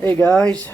Hey guys,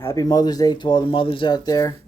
happy Mother's Day to all the mothers out there.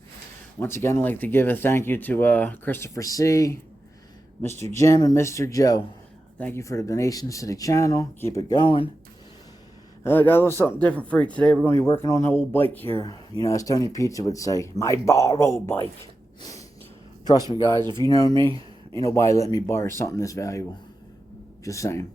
Once again, I'd like to give a thank you to Christopher C., Mr. Jim, and Mr. Joe. Thank you for the donations to the channel. Keep it going. I got a little something different for you today. We're going to be working on the old bike here. You know, as Tony Pizza would say, my borrowed bike. Trust me, guys, if you know me, ain't nobody letting me borrow something this valuable. Just saying.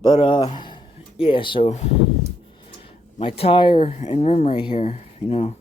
But, yeah, so my tire and rim right here, you know,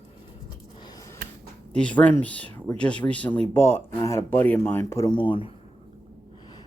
these rims were just recently bought, and I had a buddy of mine put them on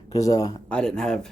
because I didn't have,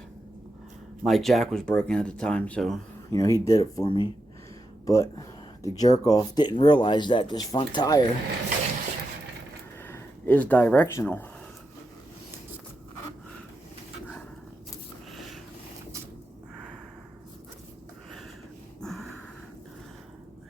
my jack was broken at the time, so, you know, he did it for me. But the jerk off didn't realize that this front tire is directional.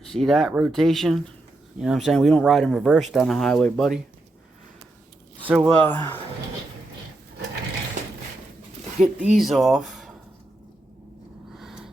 See that rotation? You know what I'm saying? We don't ride in reverse down the highway, buddy. So, to get these off,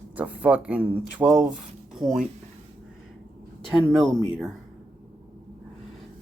it's a fucking 12.10 millimeter.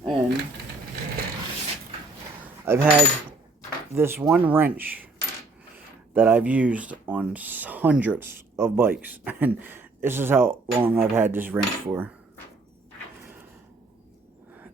And I've had this one wrench that I've used on hundreds of bikes. And this is how long I've had this wrench for.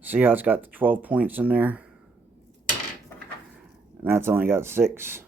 See how it's got the 12 points in there? And that's only got 6.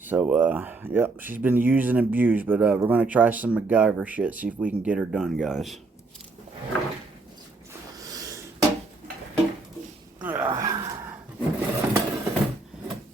So, yep, she's been used and abused. But we're going to try some MacGyver shit. See if we can get her done, guys.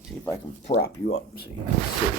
See if I can prop you up so you can sit.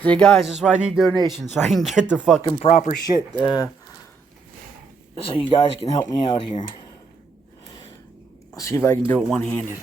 See, guys, this is why I need donations, so I can get the fucking proper shit, so you guys can help me out here. I'll see if I can do it one-handed.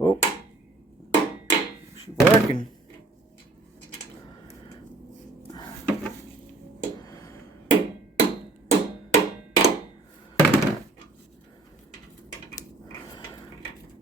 Oh. She's working.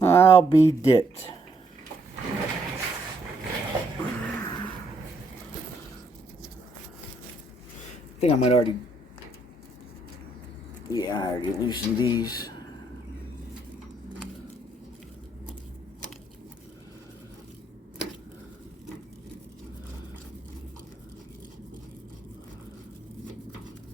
I'll be dipped. I think I might already... Yeah, I already loosened these.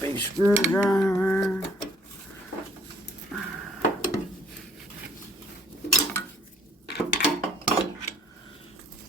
Big screwdriver.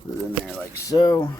Put it in there like so.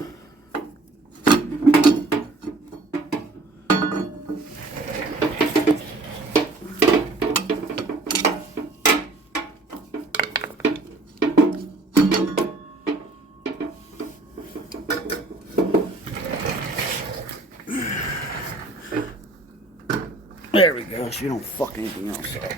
There we go, so you don't fuck anything else up.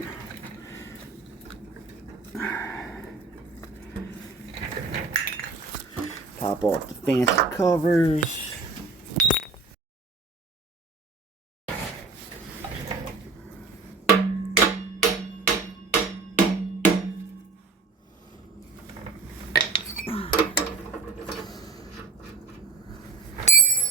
Pop off the fancy covers.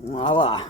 Voila.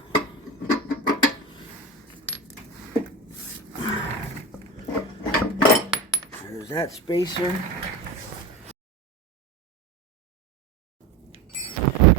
There's that spacer.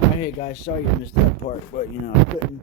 Hey guys, sorry you missed that part, but you know, I couldn't,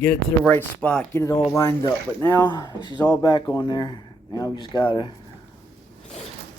get it to the right spot, get it all lined up. But now she's all back on there. Now we just gotta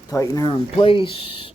tighten her in place.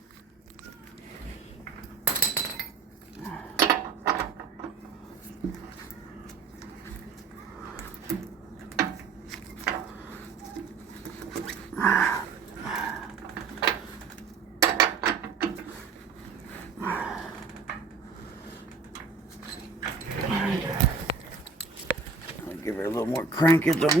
Give her a little more crankage on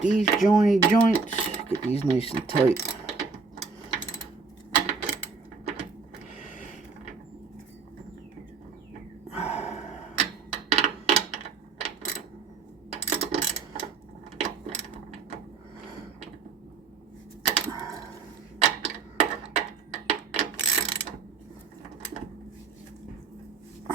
these joints. Get these nice and tight.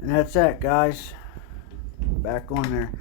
And that's that, guys. Back on there.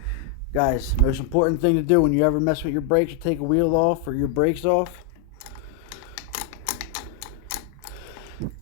Guys, most important thing to do when you ever mess with your brakes or take a wheel off or your brakes off,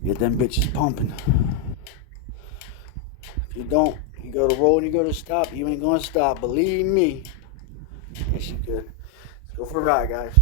get them bitches pumping. If you don't, you go to roll and you go to stop, you ain't gonna stop. Believe me. Yes, you could. Let's go for a ride, guys.